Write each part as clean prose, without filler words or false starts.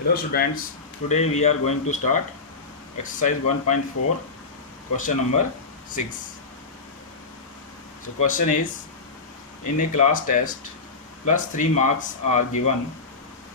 Hello students, today we are going to start exercise 1.4 question number 6. So question is, in a class test plus 3 marks are given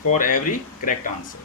for every correct answer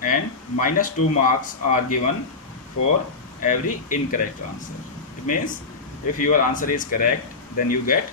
and minus 2 marks are given for every incorrect answer. It means if your answer is correct then you get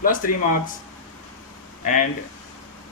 plus 3 marks, and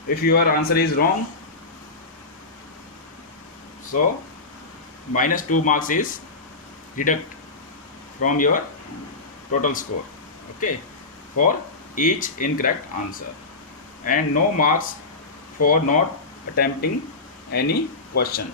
if your answer is wrong, so minus 2 marks is deduct from your total score, okay, for each incorrect answer, and no marks for not attempting any question.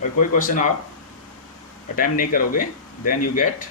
अगर कोई question आप attempt नहीं करोगे then you get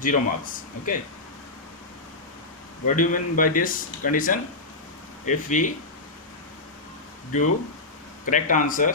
0 marks. Okay, what do you mean by this condition? If we do correct answer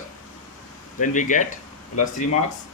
then we get plus 3 marks.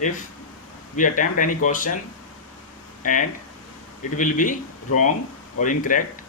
If we attempt any question and it will be wrong or incorrect,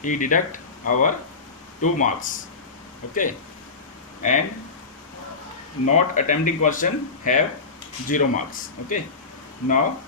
he deduct our 2 marks. Okay, and not attempting question have 0 marks. Okay, now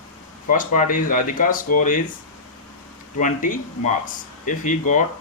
first part is Radhika's score is 20 marks. If he got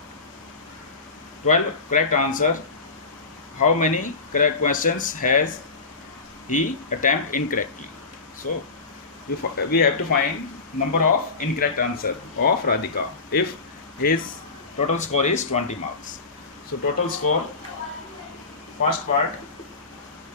12 correct answer, how many correct questions has he attempt incorrectly? So we have to find number of incorrect answer of Radhika if his total score is 20 marks. So total score, first part,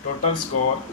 total score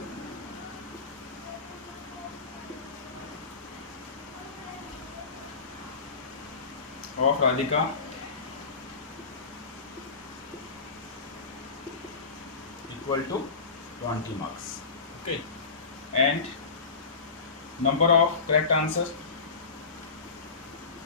of Radhika equal to 20 marks. Okay, and number of correct answers,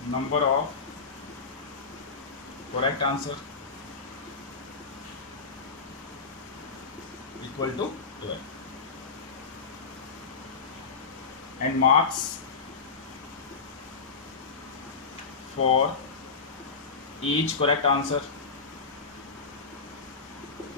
number of correct answer equal to 12, and marks for each correct answer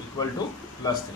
equal to plus 3.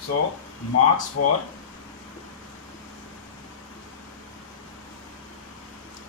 So marks for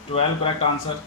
12 correct answer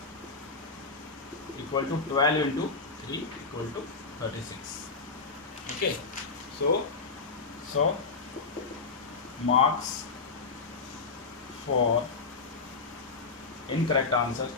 equal to 12 into 3 equal to 36. Okay, so marks for incorrect answer,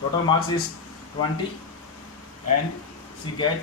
total marks is 20 and she get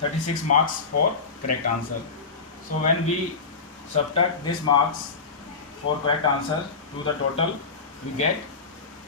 36 marks for correct answer. So when we subtract these marks for correct answer to the total, we get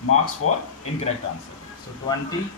marks for incorrect answer. So 20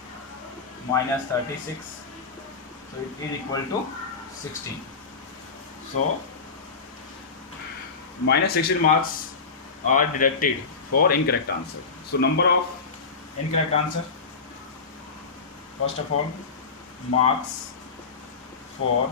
minus 36, so it is equal to 16. So minus 16 marks are deducted for incorrect answer. So number of incorrect answer, first of all, marks for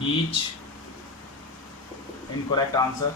each incorrect answer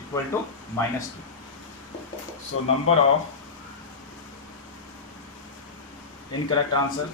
equal to minus 2. So number of incorrect answer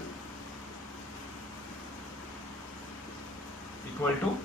equal to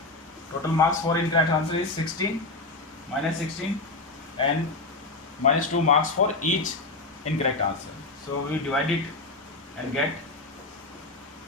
total marks for incorrect answer is 16 minus 16 and minus 2 marks for each incorrect answer. So we divide it and get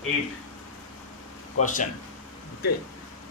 8 question. Okay,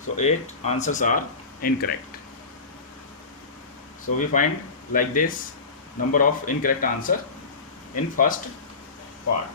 so 8 answers are incorrect. So we find like this number of incorrect answer in first part.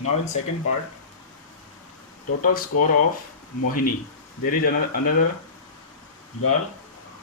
Now in second part, total score of Mohini. There is another girl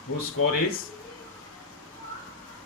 whose score is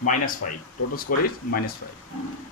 minus 5. Total score is minus 5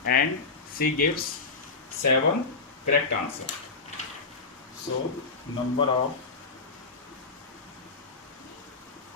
and she gives 7 correct answer. So number of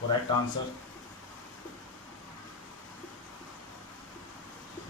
correct answer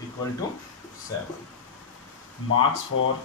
equal to 7. Marks for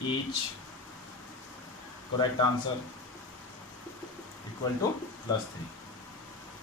each correct answer equal to plus 3.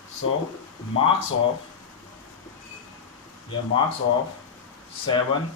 So marks of 7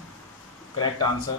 correct answer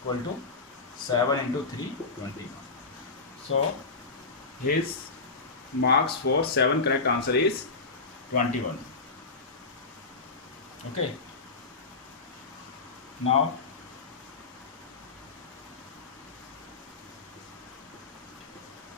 equal to 7 into 3 21. So his marks for 7 correct answer is 21. Okay. Now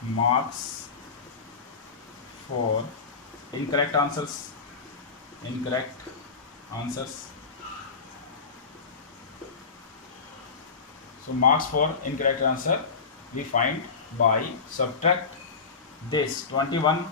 marks for incorrect answers. So marks for incorrect answer we find by subtract this 21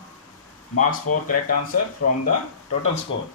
marks for correct answer from the total score.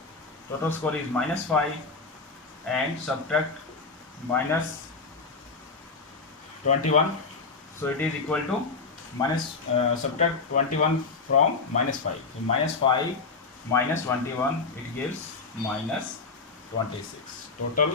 Total score is -5 and subtract minus 21. So it is equal to subtract 21 from -5. So -5 minus 21 it gives -26. Total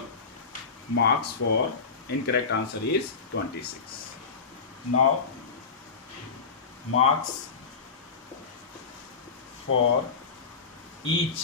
marks for incorrect answer is 26. Now marks for each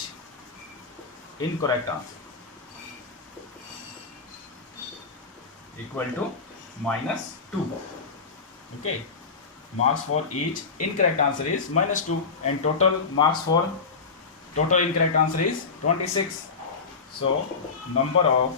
incorrect answer equal to -2. Okay, marks for each incorrect answer is -2 and total marks for total incorrect answer is 26. So number of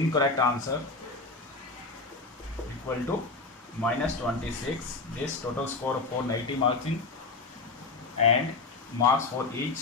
incorrect answer equal to -26. This total score for 90 marking and marks for each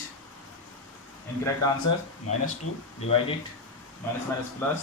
incorrect answer -2, divide it, minus minus plus,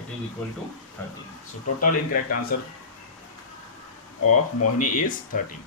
it is equal to 13. So total incorrect answer of Mohini is 13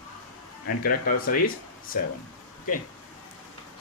and correct answer is 7. Okay,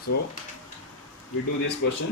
so we do this question.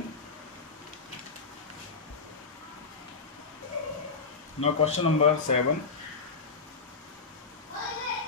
Now question number 7.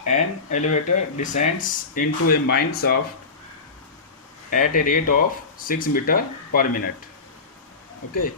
An elevator descends into a mine shaft at a rate of 6 meter per minute. Okay,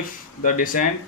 if the descent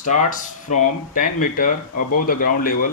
starts from 10 meter above the ground level,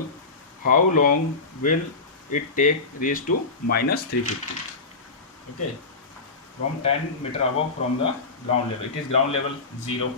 how long will it take reach to -350? Okay, from 10 meter above from the ground level, it is ground level 0.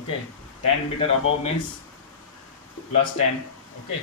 Okay, 10 meter above means plus 10. Okay,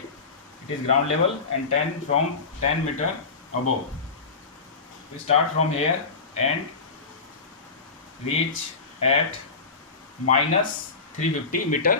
it is ground level and 10 from 10 meter above. We start from here and reach at -350 meter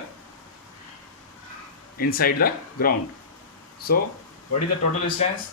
inside the ground. So what is the total distance?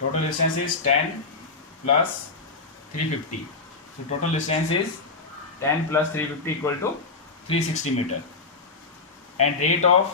Total distance is 10 plus 350. So total distance is 10 plus 350 equal to 360 meter. And rate of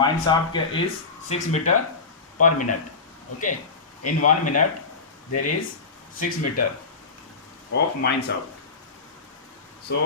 mine shaft is 6 meter per minute. Okay, in 1 minute there is 6 meter of mine shaft. So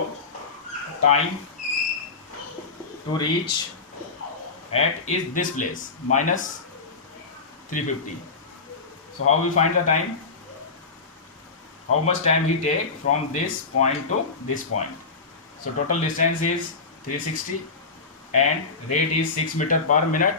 time to reach at is this place -350. So how we find the time? How much time we take from this point to this point? So total distance is 360 and rate is 6 meter per minute.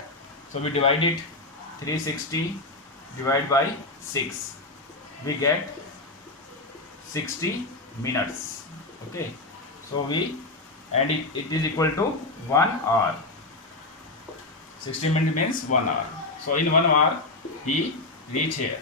So we divide it, 360 divided by 6. We get 60 minutes. Okay, so and it is equal to 1 hour. 60 minutes means 1 hour. So in 1 hour he reach here.